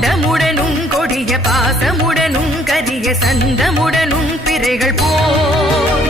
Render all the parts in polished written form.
கண்டமுடனும் கொடிய பாசமுடனும் கரிய சந்தமுடனும் பிறைகள் போல்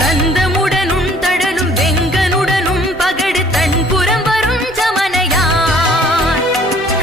தந்தமுடனும் தடலும் வெங்கனுடனும் பகடு தன்புறம் வரும் சமனையான்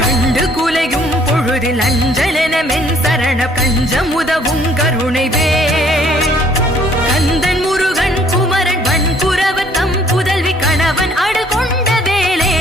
கண்டு குலையும் பொழுதில் அஞ்சலென மென் சரண கஞ்சமுதவும் கருணை வேள் கந்தன் முருகன் குமரன் வன்புறவர் தம் புதல்வி கணவன் அடு கொண்ட வேளே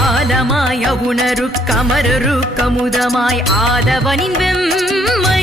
ஆலமாய் அவுணரு கமரரு கமுதமாய் ஆதவனின் வெம்மை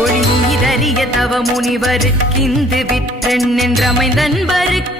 ஒளி நீதறிய தவ முனிவருக்கிந்து விற்றன் என்றமைந்தன்பருக்கு